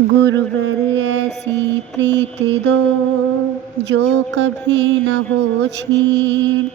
गुरुवर ऐसी प्रीत दो जो कभी न हो छीन।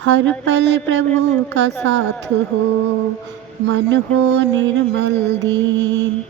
हर पल प्रभु का साथ हो, मन हो निर्मल दीन।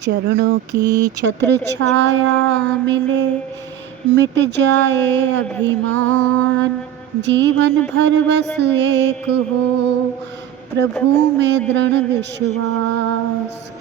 चरणों की छत्र छाया मिले, मिट जाए अभिमान। जीवन भर बस एक हो, प्रभु में दृढ़ विश्वास।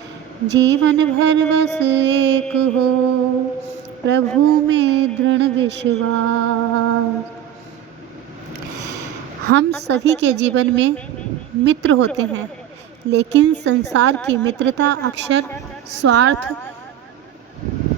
जीवन भर बस एक हो, प्रभु में दृढ़ विश्वास। हम सभी के जीवन में मित्र होते हैं, लेकिन संसार की मित्रता अक्सर स्वार्थ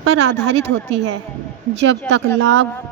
पर आधारित होती है। जब तक लाभ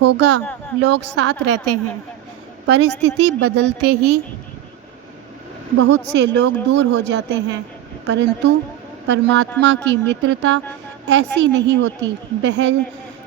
होगा लोग साथ रहते हैं, परिस्थिति बदलते ही बहुत से लोग दूर हो जाते हैं। परंतु परमात्मा की मित्रता ऐसी नहीं होती। वह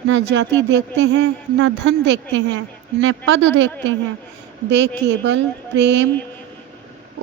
न जाति देखते हैं, न धन देखते हैं, न पद देखते हैं। वे केवल प्रेम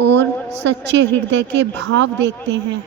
और सच्चे हृदय के भाव देखते हैं।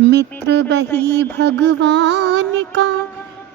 मित्र वही भगवान का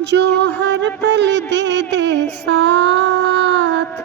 जो हर पल दे दे साथ।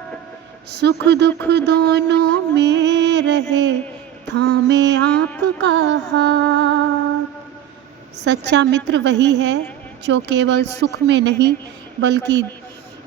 सुख दुख दोनों में रहे, थामे आपका हाथ। सच्चा मित्र वही है जो केवल सुख में नहीं बल्कि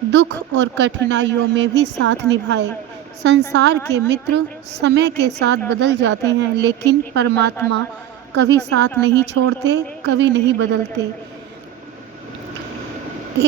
दुख और कठिनाइयों में भी साथ निभाए। संसार के मित्र समय के साथ बदल जाते हैं, लेकिन परमात्मा कभी साथ नहीं छोड़ते, कभी नहीं बदलते।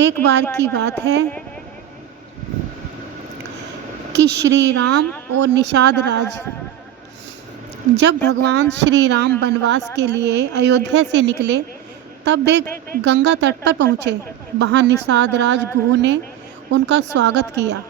एक बार की बात है कि श्री राम और निषाद राज, जब भगवान श्री राम वनवास के लिए अयोध्या से निकले तब वे गंगा तट पर पहुँचे। वहाँ निषाद राज गुह ने उनका स्वागत किया।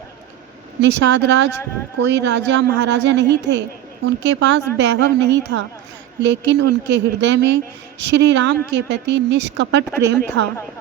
निषाद राज कोई राजा महाराजा नहीं थे, उनके पास वैभव नहीं था, लेकिन उनके हृदय में श्री राम के प्रति निष्कपट प्रेम था।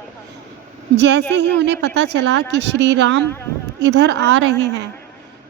जैसे ही उन्हें पता चला कि श्री राम इधर आ रहे हैं,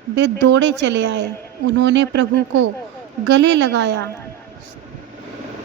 वे दौड़े चले आए। उन्होंने प्रभु को गले लगाया।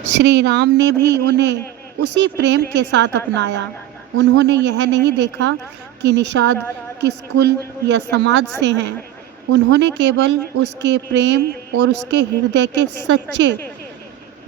श्री राम ने भी उन्हें उसी प्रेम के साथ अपनाया। उन्होंने यह नहीं देखा कि निषाद किस कुल या समाज से हैं। उन्होंने केवल उसके प्रेम और उसके हृदय के सच्चे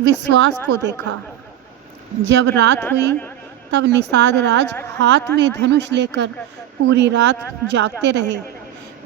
विश्वास को देखा। जब रात हुई तब निषाद राज हाथ में धनुष लेकर पूरी रात जागते रहे।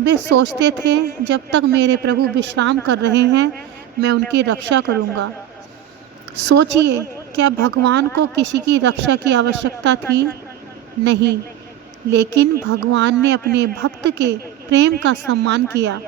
वे सोचते थे, जब तक मेरे प्रभु विश्राम कर रहे हैं मैं उनकी रक्षा करूंगा। सोचिए, क्या भगवान को किसी की रक्षा की आवश्यकता थी? नहीं, लेकिन भगवान ने अपने भक्त के प्रेम का सम्मान किया।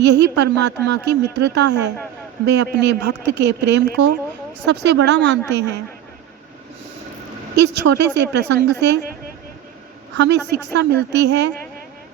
यही परमात्मा की मित्रता है। वे अपने भक्त के प्रेम को सबसे बड़ा मानते हैं। इस छोटे से प्रसंग से हमें शिक्षा मिलती है,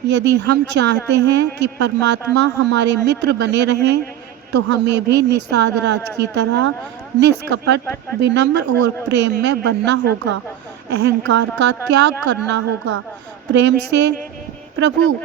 यदि हम चाहते हैं कि परमात्मा हमारे मित्र बने रहें तो हमें भी निषाद राज की तरह निष्कपट, विनम्र और प्रेम में बनना होगा। अहंकार का त्याग करना होगा। प्रेम से प्रभु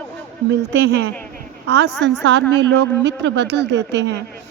मिलते हैं। आज संसार में लोग मित्र बदल देते हैं,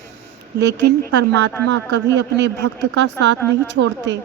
लेकिन परमात्मा कभी अपने भक्त का साथ नहीं छोड़ते।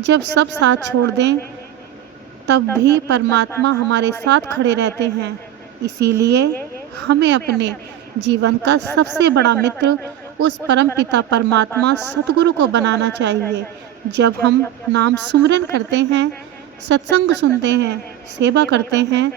जब सब साथ छोड़ दें तब भी परमात्मा हमारे साथ खड़े रहते हैं। इसीलिए हमें अपने जीवन का सबसे बड़ा मित्र उस परमपिता परमात्मा सतगुरु को बनाना चाहिए। जब हम नाम सुमिरन करते हैं, सत्संग सुनते हैं, सेवा करते हैं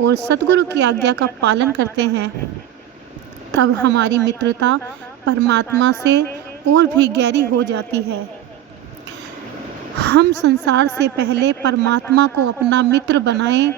और सतगुरु की आज्ञा का पालन करते हैं, तब हमारी मित्रता परमात्मा से और भी गहरी हो जाती है। हम संसार से पहले परमात्मा को अपना मित्र बनाएं,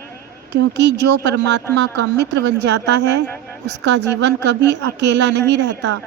क्योंकि जो परमात्मा का मित्र बन जाता है उसका जीवन कभी अकेला नहीं रहता।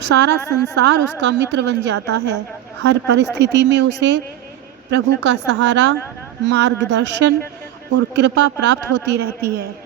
सारा संसार उसका मित्र बन जाता है। हर परिस्थिति में उसे प्रभु का सहारा, मार्गदर्शन और कृपा प्राप्त होती रहती है।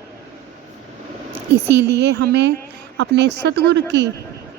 इसीलिए हमें अपने सतगुरु की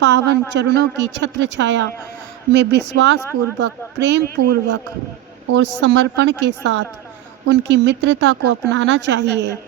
पावन चरणों की छत्र छाया में विश्वास पूर्वक, प्रेम पूर्वक और समर्पण के साथ उनकी मित्रता को अपनाना चाहिए।